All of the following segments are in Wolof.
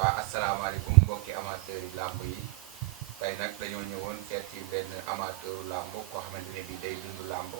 waa asalaamaaleykum mbokki amateur yi làmb yi tey nag dañoo ñëwoon seet ci benn amateur làmb koo xamante ne bii day dund làmb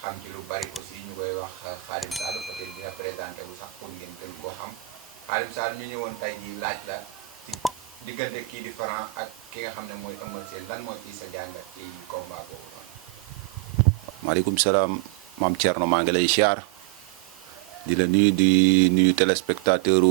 xam ci lu bari aussi ñu koy wax Khadim Sall peut-être dina présenté bu sax pour ngeen gën koo xam Khadim Sall ñu ñëwoon tey jii laaj la ci diggante kii di Franc ak ki nga xam ne mooy Eumeu Sène lan moo ciy sa jàngat ci combat boobu noonu. maaleykum salaam maam Thierno maa ngi lay siyaar di la di nuyu téléspectateur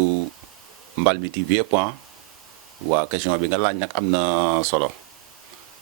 Mbalmi TV yëpp waa question bi nga laaj nag am na solo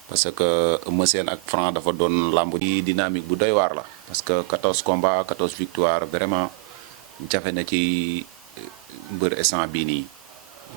parce que Eumeu Sène ak Franc dafa doon làmb di dynamique bu doy waar la parce que 14 combats 14 victoires vraiment jafe na ci mbër instant bii nii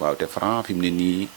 waaw te Franc fi mu ne nii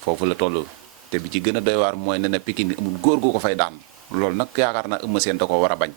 foofu la toll te bi ci gën a doy waar mooy ne na Pikine amul góor gu ko fay daan loolu nag yaakaar naa Eumeu Sène da ko war a bañ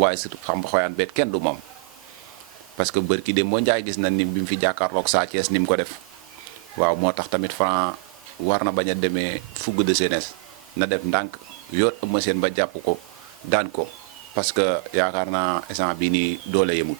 waaye surtout xam xoyaan beet kenn du moom parce que bër ki dem moo njaay gis na ni bi mu fi jàkkaarloog Sa Thiès ni mu ko def waaw moo tax tamit Franc war na bañ a demee fougue de jeunesse na def ndànk yor Eumeu Sène ba jàpp ko daan ko parce que yaakaar naa instant bii nii doole yemut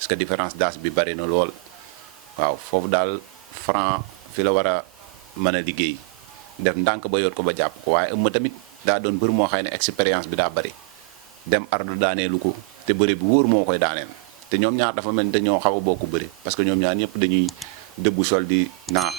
parce que différence d'âge bi bari na lool waaw foofu daal Franc fi la war a mën a liggéey def ndànk ba yor ko ba jàpp ko waaye Eumeu tamit daa doon bër moo xëy ne expérience bi daa bari dem ardo daaneelu ko te bëre bi wóor moo koy daaneel te ñoom ñaar dafa mel ni dañoo xaw a bokk bëri parce que ñoom ñaar ñëpp dañuy dëbbu sol di naax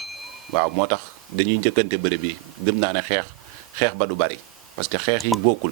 waaw moo tax dañuy njëkkante bëri bi gëm naa ne xeex ba du bari parce que xeex yi bokkul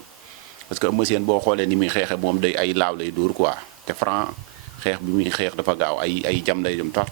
parce que Eumeu Sène boo xoolee ni muy xeexe moom day ay laaw lay dóor quoi te Franc xeex bi muy xeex dafa gaaw ay jam lay dem taf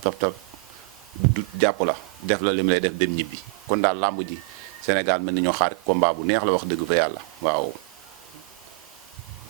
du jàpp la def la lim lay def dem ñibbi kon daal làmb ji Sénégal mel ni ñoo xaar combat bu neex la wax dëgg fa yàlla waaw.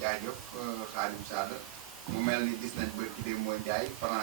jaajëf Khadim Sall mu mel ni gis nañ ba ci démb mooy jaay Franc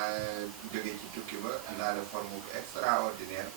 jóge ci tukki ba àndaale forme bu extraordinaire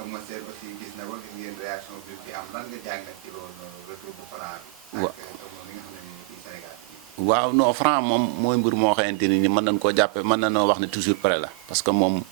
Eumeu Sène aussi gis na ko gis ngeen réaction bi am lan nga jàngat ci loolu noonu retour bu Franc bi. ak Eumeu mi nga xam ne nii fii Sénégal bi. waaw non Franc moom mooy mbir moo xamante ni mën nañu koo jàppe mën nañoo wax ne toujours prêt la parce que moom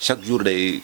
chaque jour day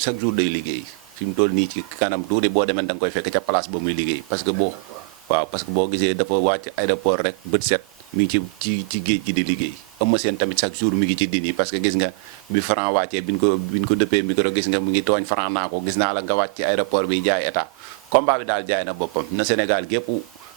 liggéey fi mu toll nii ci kanam tuuti boo demee da nga koy fekk ca place ba muy liggéey parce que boo gisee dafa wàcc aéroport rek bët set mi ngi ci géej gi di liggéey Eumeu Sène tamit chaque jour mi ngi ci din yi parce que gis nga bi Franc wàccee bi ñu ko dëppee micro gis nga mu ngi tooñ Franc naa ko gis naa la nga wàcc ci aéroport bi jaay état combat bi daal jaay na boppam na Sénégal gépp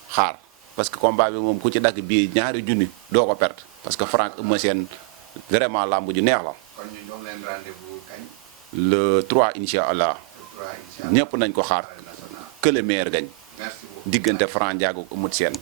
xaar parce que combat bi moom ku ci dagg bii ñaari junni doo ko perte parce que Franc Eumeu Sène vraiment lamb ju neex la. kon ñu jox leen rendez-vous kañ. le 3 incha allah. ñëpp nañ ko xaar que le meilleur gagne. merci beaucoup diggante Franc Ndiago ak Eumeu Sène.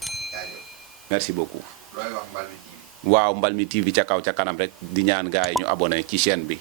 merci beaucoup. looy wax Mbalmi TV. waaw Mbalmi TV ca kaw ca kanam rek di ñaan gars yi ñu abonné ci chaîne bi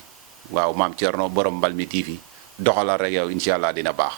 waaw maam Thierno borom Mbalmi TV doxalal rek yow incha allah dina baax.